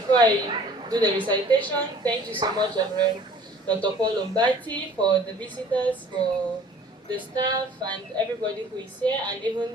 Before I do the recitation, thank you so much, Reverend Dr. Paul Lombati, for the visitors, for the staff, and everybody who is here, and even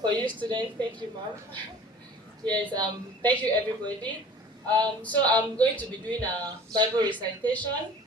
for you students. Thank you, ma'am. Yes, thank you, everybody. So I'm going to be doing a Bible recitation.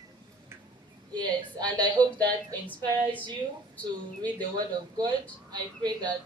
Yes, and I hope that inspires you to read the Word of God. I pray that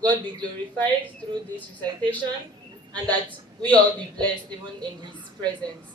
God be glorified through this recitation and that we all be blessed even in His presence.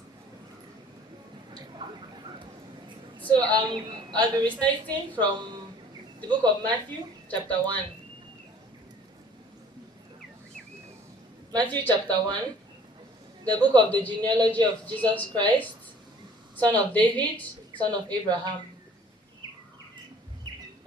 So I'll be reciting from the book of Matthew, chapter 1. Matthew chapter 1, the book of the genealogy of Jesus Christ, son of David, son of Abraham.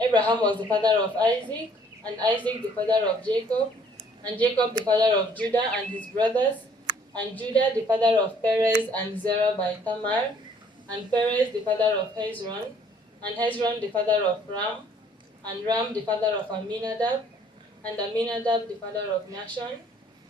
Abraham was the father of Isaac, and Isaac the father of Jacob, and Jacob the father of Judah and his brothers, and Judah the father of Perez and Zerah by Tamar, and Perez the father of Hezron, and Hezron the father of Ram, and Ram the father of Aminadab, and Aminadab the father of Nashon,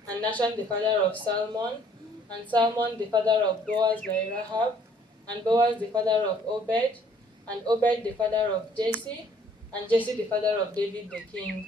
and Nashon the father of Salmon, and Salmon the father of Boaz by Rahab, and Boaz the father of Obed, and Obed the father of Jesse, and Jesse the father of David the king.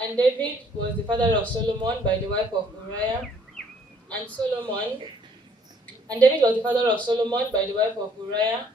And David was the father of Solomon by the wife of Uriah, and David was the father of Solomon by the wife of Uriah,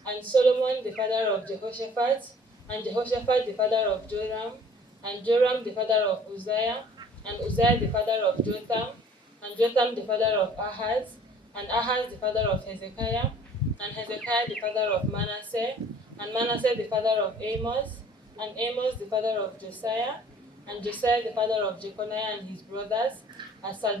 and Solomon the father of Jehoshaphat, and Jehoshaphat the father of Joram, and Joram the father of Uzziah, and Uzziah the father of Jotham, and Jotham the father of Ahaz, and Ahaz the father of Hezekiah, and Hezekiah the father of Manasseh, and Manasseh the father of Amos, and Amos the father of Josiah, and Josiah the father of Jeconiah and his brothers, as at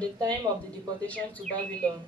the time of the deportation to Babylon.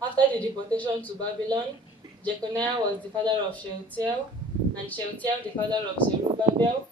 After the deportation to Babylon, Jeconiah was the father of Shealtiel, and Shealtiel the father of Zerubbabel,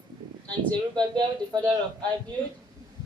and Zerubbabel the father of Abiud,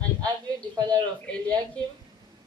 and Abiud the father of Eliakim,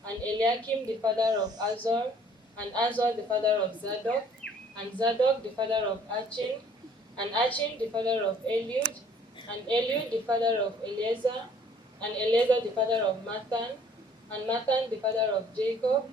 and Eliakim the father of Azor, and Azor the father of Zadok, and Zadok the father of Achin, and Achin the father of Eliud, and Eliud the father of Eleazar, and Eleazar the father of Mathan, and Mathan the father of Jacob,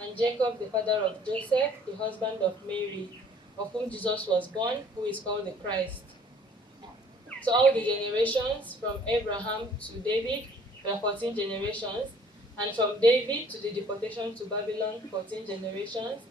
and Jacob the father of Joseph, the husband of Mary, of whom Jesus was born, who is called the Christ. So all the generations from Abraham to David were 14 generations, and from David to the deportation to Babylon, 14 generations,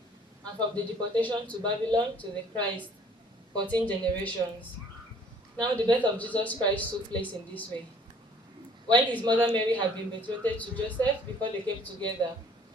and from the deportation to Babylon to the Christ, 14 generations. Now the birth of Jesus Christ took place in this way. When his mother Mary had been betrothed to Joseph before they came together,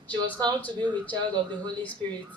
she was found to be with child of the Holy Spirit.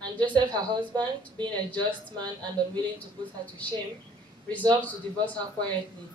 And Joseph, her husband, being a just man and unwilling to put her to shame, resolved to divorce her quietly.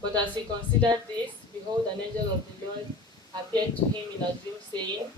But as he considered this, behold, an angel of the Lord appeared to him in a dream, saying,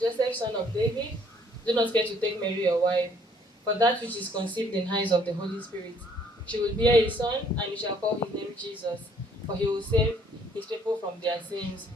Joseph, son of David, do not fear to take Mary your wife, for that which is conceived in her is of the Holy Spirit. She will bear a son, and you shall call his name Jesus, for he will save his people from their sins.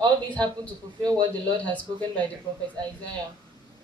All this happened to fulfill what the Lord has spoken by the prophet Isaiah.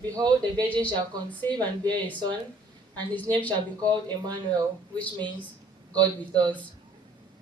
Behold, the virgin shall conceive and bear a son, and his name shall be called Emmanuel, which means God with us.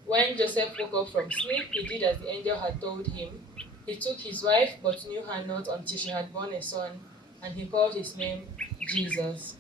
When Joseph woke up from sleep, he did as the angel had told him. He took his wife, but knew her not until she had borne a son, and he called his name Jesus.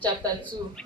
Chapter 2.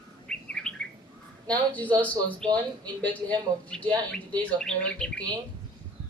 Now Jesus was born in Bethlehem of Judea in the days of Herod the king.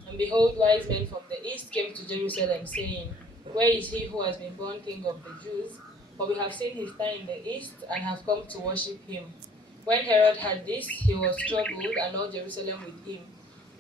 And behold, wise men from the east came to Jerusalem, saying, Where is he who has been born King of the Jews? For we have seen his star in the east, and have come to worship him. When Herod heard this, he was troubled, and all Jerusalem with him.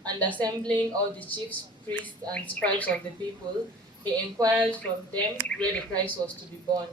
And assembling all the chief priests and scribes of the people, he inquired from them where the Christ was to be born.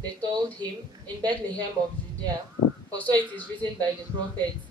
They told him, In Bethlehem of Judea, for so it is written by the prophets,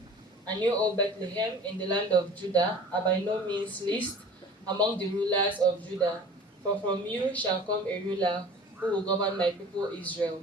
And you, O Bethlehem, in the land of Judah, are by no means least among the rulers of Judah, for from you shall come a ruler who will govern my people Israel.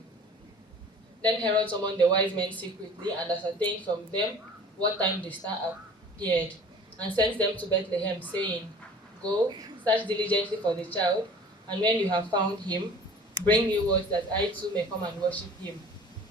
Then Herod summoned the wise men secretly and ascertained from them what time the star appeared, and sent them to Bethlehem, saying, Go, search diligently for the child, and when you have found him, bring me word that I too may come and worship him.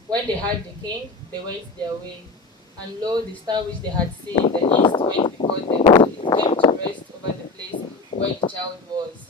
When they heard the king, they went their way. And lo, the star which they had seen in the east went before them till it came to rest over the place where the child was.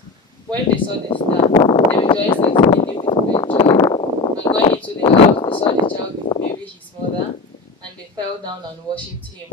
When they saw the star, they rejoiced exceedingly with great joy. And going into the house, they saw the child with Mary his mother, and they fell down and worshipped him.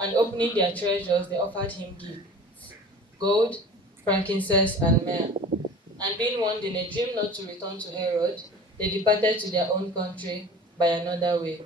And opening their treasures, they offered him gifts: gold, frankincense, and myrrh. And being warned in a dream not to return to Herod, they departed to their own country by another way.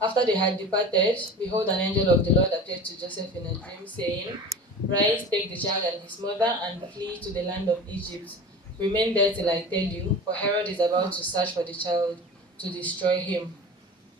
After they had departed, behold, an angel of the Lord appeared to Joseph in a dream, saying, Rise, take the child and his mother, and flee to the land of Egypt. Remain there till I tell you, for Herod is about to search for the child to destroy him.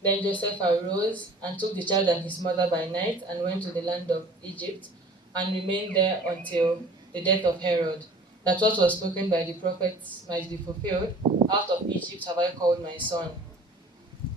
Then Joseph arose and took the child and his mother by night and went to the land of Egypt and remained there until the death of Herod, that what was spoken by the prophets might be fulfilled: Out of Egypt have I called my son.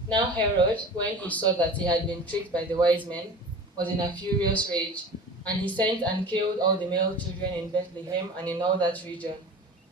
Now Herod, when he saw that he had been tricked by the wise men, was in a furious rage, and he sent and killed all the male children in Bethlehem and in all that region,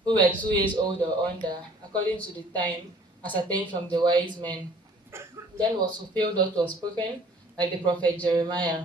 who were 2 years old or under, according to the time ascertained from the wise men. Then was fulfilled what was spoken by the prophet Jeremiah.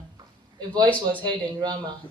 A voice was heard in Ramah,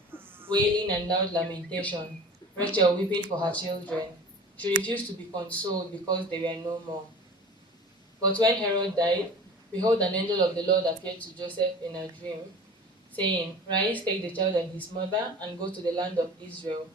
wailing and loud lamentation, Rachel weeping for her children. She refused to be consoled because they were no more. But when Herod died, behold, an angel of the Lord appeared to Joseph in a dream, saying, Rise, take the child and his mother, and go to the land of Israel,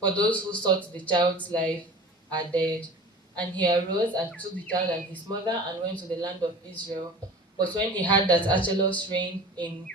for those who sought the child's life are dead. And he arose and took the child and his mother and went to the land of Israel. But when he heard that Archelaus reigned in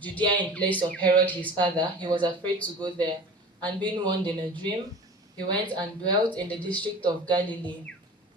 Judea in place of Herod his father, he was afraid to go there. And being warned in a dream, he went and dwelt in the district of Galilee,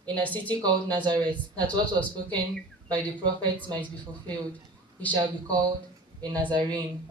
in a city called Nazareth, that what was spoken by the prophets might be fulfilled: He shall be called a Nazarene.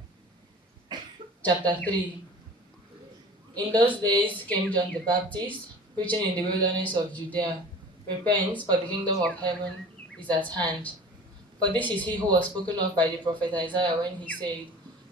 Chapter 3. In those days came John the Baptist, preaching in the wilderness of Judea, Repent, for the kingdom of heaven is at hand. For this is he who was spoken of by the prophet Isaiah when he said,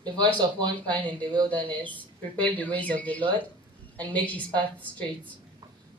The voice of one crying in the wilderness, Prepare the ways of the Lord, and make his path straight.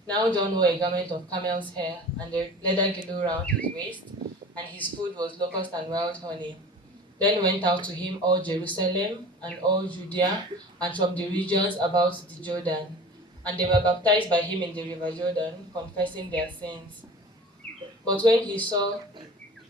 Now John wore a garment of camel's hair, and a leather girdle round his waist, and his food was locust and wild honey. Then went out to him all Jerusalem and all Judea, and from the regions about the Jordan. And they were baptized by him in the river Jordan, confessing their sins. But when he saw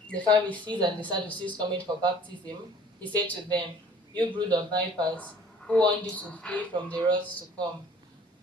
the Pharisees and the Sadducees coming for baptism, he said to them, You brood of vipers, who warned you to flee from the wrath to come?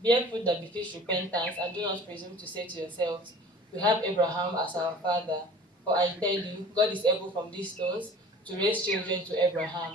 Bear fruit that befits repentance, and do not presume to say to yourselves, We have Abraham as our father. For I tell you, God is able from these stones to raise children to Abraham.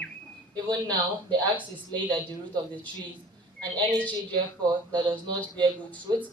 Even now, the axe is laid at the root of the trees, and any tree therefore that does not bear good fruit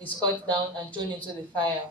is cut down and thrown into the fire.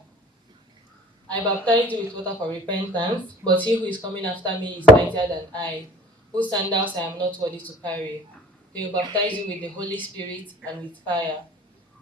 I baptize you with water for repentance, but he who is coming after me is mightier than I, whose sandals I am not worthy to carry. He will baptize you with the Holy Spirit and with fire.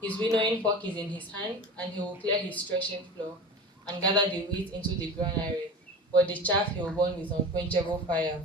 His winnowing fork is in his hand, and he will clear his threshing floor, and gather the wheat into the granary, but the chaff he will burn with unquenchable fire.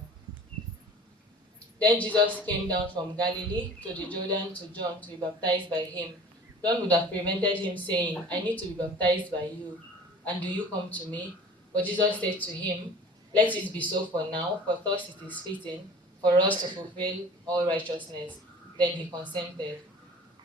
Then Jesus came down from Galilee to the Jordan to John to be baptized by him. John would have prevented him, saying, I need to be baptized by you, and do you come to me? But Jesus said to him, Let it be so for now, for thus it is fitting for us to fulfill all righteousness. Then he consented.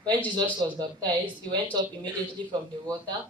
When Jesus was baptized, he went up immediately from the water,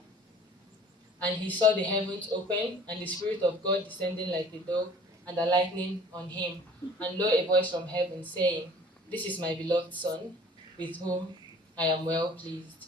and he saw the heavens open, and the Spirit of God descending like a dove, and alighting on him. And lo, a voice from heaven saying, This is my beloved Son, with whom I am well pleased.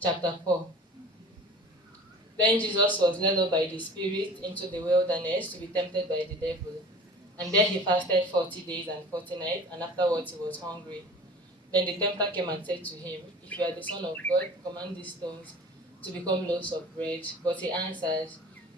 Chapter 4. Then Jesus was led up by the Spirit into the wilderness to be tempted by the devil. And there he fasted 40 days and 40 nights, and afterwards he was hungry. Then the tempter came and said to him, If you are the Son of God, command these stones to become loaves of bread. But he answered,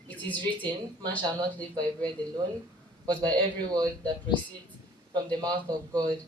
It is written, Man shall not live by bread alone, but by every word that proceeds from the mouth of God.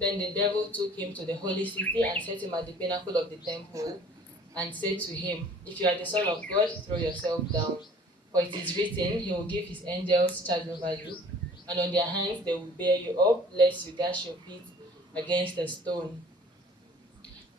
Then the devil took him to the holy city and set him at the pinnacle of the temple, and said to him, If you are the Son of God, throw yourself down. For it is written, He will give His angels charge over you, and on their hands they will bear you up, lest you dash your feet against a stone.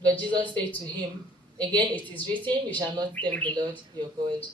But Jesus said to him, Again it is written, You shall not tempt the Lord your God.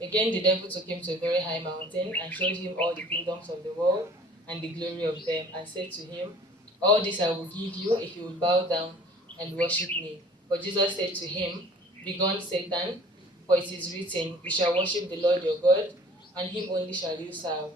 Again the devil took him to a very high mountain, and showed him all the kingdoms of the world and the glory of them, and said to him, All this I will give you if you will bow down and worship me. But Jesus said to him, Begone, Satan, for it is written, You shall worship the Lord your God, and him only shall you serve.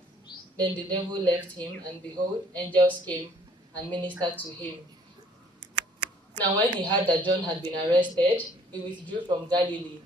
Then the devil left him, and behold, angels came and ministered to him. Now when he heard that John had been arrested, he withdrew from Galilee,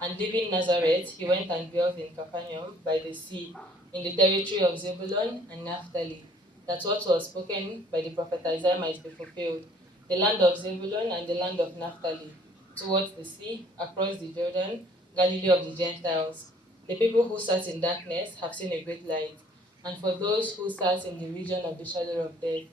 and leaving Nazareth, he went and dwelt in Capernaum by the sea, in the territory of Zebulun and Naphtali, that what was spoken by the prophet Isaiah might be fulfilled, the land of Zebulun and the land of Naphtali, towards the sea, across the Jordan, Galilee of the Gentiles. The people who sat in darkness have seen a great light, and for those who sat in the region of the shadow of death,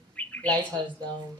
light has dawned.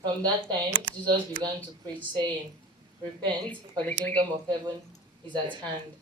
From that time, Jesus began to preach, saying, Repent, for the kingdom of heaven is at hand.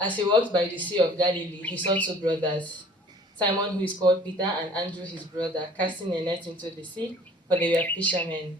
As he walked by the Sea of Galilee, he saw two brothers, Simon, who is called Peter, and Andrew, his brother, casting a net into the sea, for they were fishermen.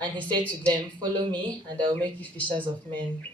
And he said to them, Follow me, and I will make you fishers of men.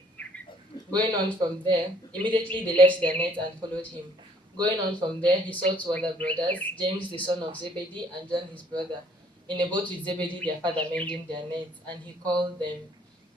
Going on from there, immediately they left their net and followed him. Going on from there, he saw two other brothers, James the son of Zebedee and John his brother, in a boat with Zebedee their father mending their nets, and he called them.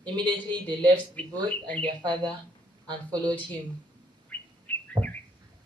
Immediately they left the boat and their father and followed him.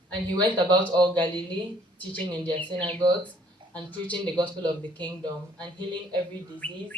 And he went about all Galilee, teaching in their synagogues, and preaching the gospel of the kingdom, and healing every disease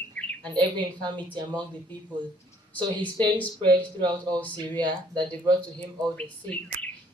and every infirmity among the people. So his fame spread throughout all Syria, that they brought to him all the sick,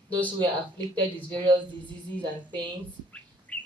those who were afflicted with various diseases and pains,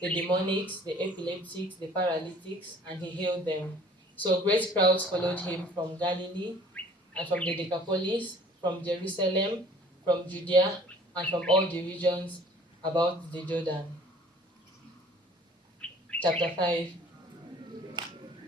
the demonics, the epileptics, the paralytics, and he healed them. So great crowds followed him from Galilee, and from the Decapolis, from Jerusalem, from Judea, and from all the regions about the Jordan. Chapter 5.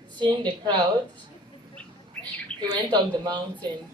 Seeing the crowds, he went up the mountain,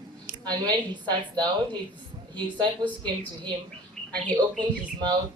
and when he sat down, his disciples came to him, and he opened his mouth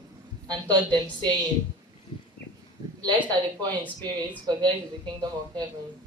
and taught them, saying, Blessed are the poor in spirit, for theirs is the kingdom of heaven.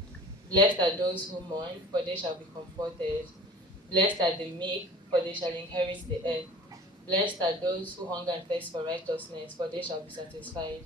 Blessed are those who mourn, for they shall be comforted. Blessed are the meek, for they shall inherit the earth. Blessed are those who hunger and thirst for righteousness, for they shall be satisfied.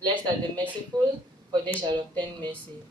Blessed are the merciful, for they shall obtain mercy.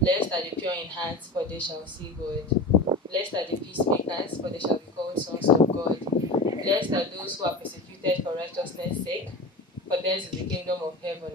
Blessed are the pure in heart, for they shall see God. Blessed are the peacemakers, for they shall be called sons of God. Blessed are those who are persecuted for righteousness' sake, for theirs is the kingdom of heaven.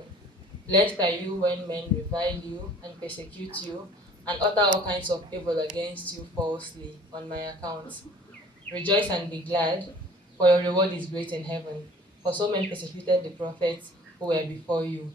Blessed are you when men revile you and persecute you, and utter all kinds of evil against you falsely on my account. Rejoice and be glad, for your reward is great in heaven. For so men persecuted the prophets who were before you.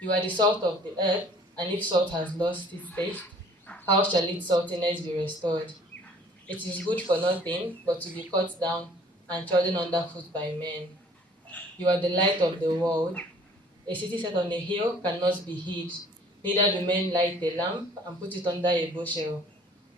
You are the salt of the earth, and if salt has lost its taste, how shall its saltiness be restored? It is good for nothing but to be cut down and trodden underfoot by men. You are the light of the world. A city set on a hill cannot be hid, neither do men light a lamp and put it under a bushel,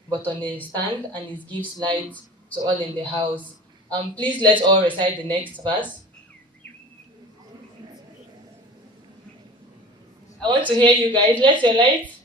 but on a stand, and it gives light to all in the house. Please let all recite the next verse. I want to hear you guys. Let your light.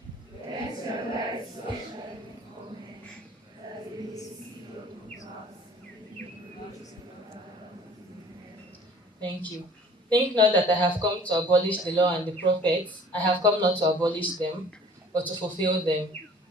Thank you. Think not that I have come to abolish the law and the prophets. I have come not to abolish them, but to fulfill them.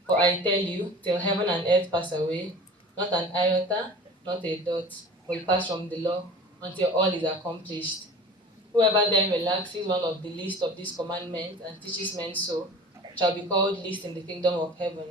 For I tell you, till heaven and earth pass away, not an iota, not a dot, will pass from the law until all is accomplished. Whoever then relaxes one of the least of these commandments and teaches men so, shall be called least in the kingdom of heaven.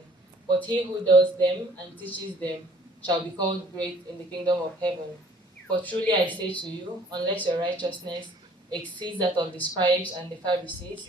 But he who does them and teaches them shall be called great in the kingdom of heaven. For truly I say to you, unless your righteousness exceeds that of the scribes and the Pharisees,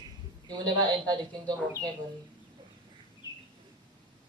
you will never enter the kingdom of heaven.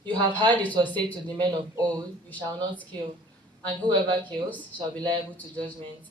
You have heard it was said to the men of old, You shall not kill, and whoever kills shall be liable to judgment.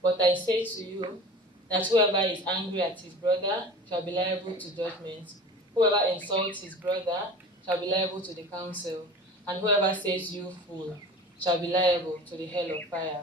But I say to you, that whoever is angry at his brother shall be liable to judgment. Whoever insults his brother shall be liable to the council, and whoever says you fool shall be liable to the hell of fire.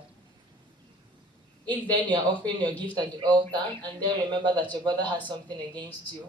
If then you are offering your gift at the altar, and then remember that your brother has something against you,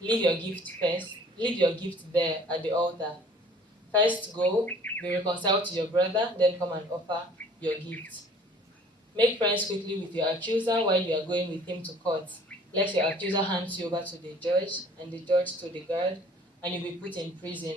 leave your gift there at the altar. First go, be reconciled to your brother, then come and offer your gift. Make friends quickly with your accuser while you are going with him to court, Let your accuser hand you over to the judge, and the judge to the guard, and you'll be put in prison.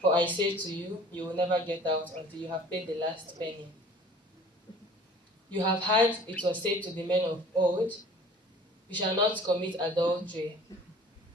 For I say to you, you will never get out until you have paid the last penny. You have heard it was said to the men of old, you shall not commit adultery.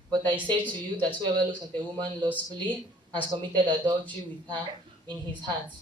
But I say to you that whoever looks at a woman lustfully has committed adultery with her in his heart.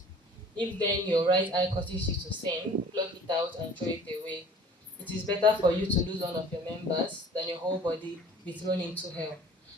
If then your right eye causes you to sin, pluck it out and throw it away. It is better for you to lose one of your members than your whole body be thrown into hell.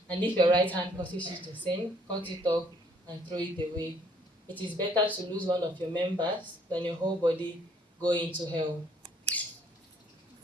And if your right hand causes you to sin, cut it off and throw it away. It is better to lose one of your members than your whole body go into hell.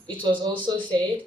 It was also said,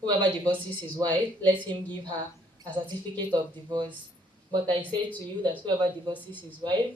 whoever divorces his wife, let him give her a certificate of divorce. But I say to you that whoever divorces his wife,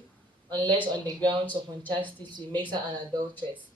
unless on the grounds of unchastity, makes her an adulteress.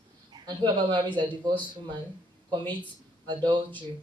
And whoever marries a divorced woman commits adultery.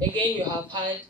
Again, you have heard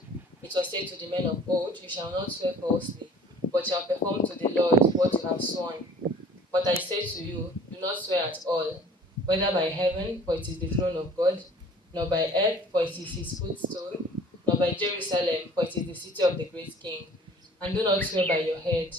it was said to the men of old, you shall not swear falsely, but shall perform to the Lord what you have sworn. But I say to you, do not swear at all, whether by heaven, for it is the throne of God, nor by earth, for it is his footstool, nor by Jerusalem, for it is the city of the great king. And do not swear by your head,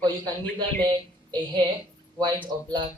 for you can neither make a hair white or black.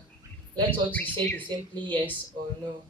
Let what you say be simply yes or no.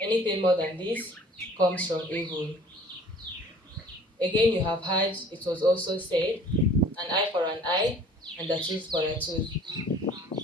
Anything more than this comes from evil. Again, you have heard it was also said, an eye for an eye, and a tooth for a tooth.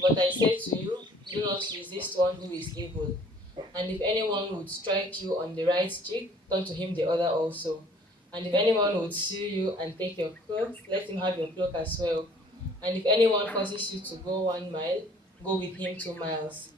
But I say to you, do not resist one who is evil. And if anyone would strike you on the right cheek, turn to him the other also. And if anyone would sue you and take your cloak, let him have your cloak as well. And if anyone forces you to go 1 mile, go with him 2 miles.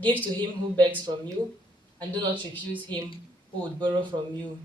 Give to him who begs from you, and do not refuse him who would borrow from you.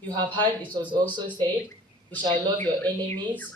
You have heard it was also said, you shall love your enemies,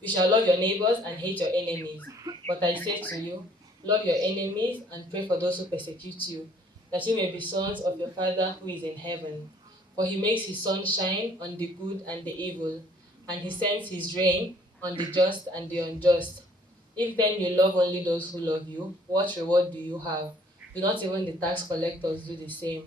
you shall love your neighbors and hate your enemies. But I say to you, love your enemies and pray for those who persecute you, that you may be sons of your Father who is in heaven. For he makes his sun shine on the good and the evil, and he sends his rain on the just and the unjust. If then you love only those who love you, what reward do you have? Do not even the tax collectors do the same?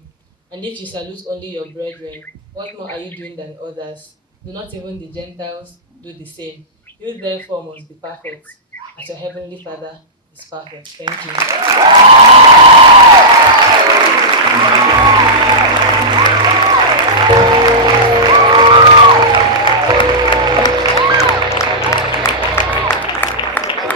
And if you salute only your brethren, what more are you doing than others? Do not even the Gentiles do the same? You therefore must be perfect, as your heavenly Father is perfect. Thank you.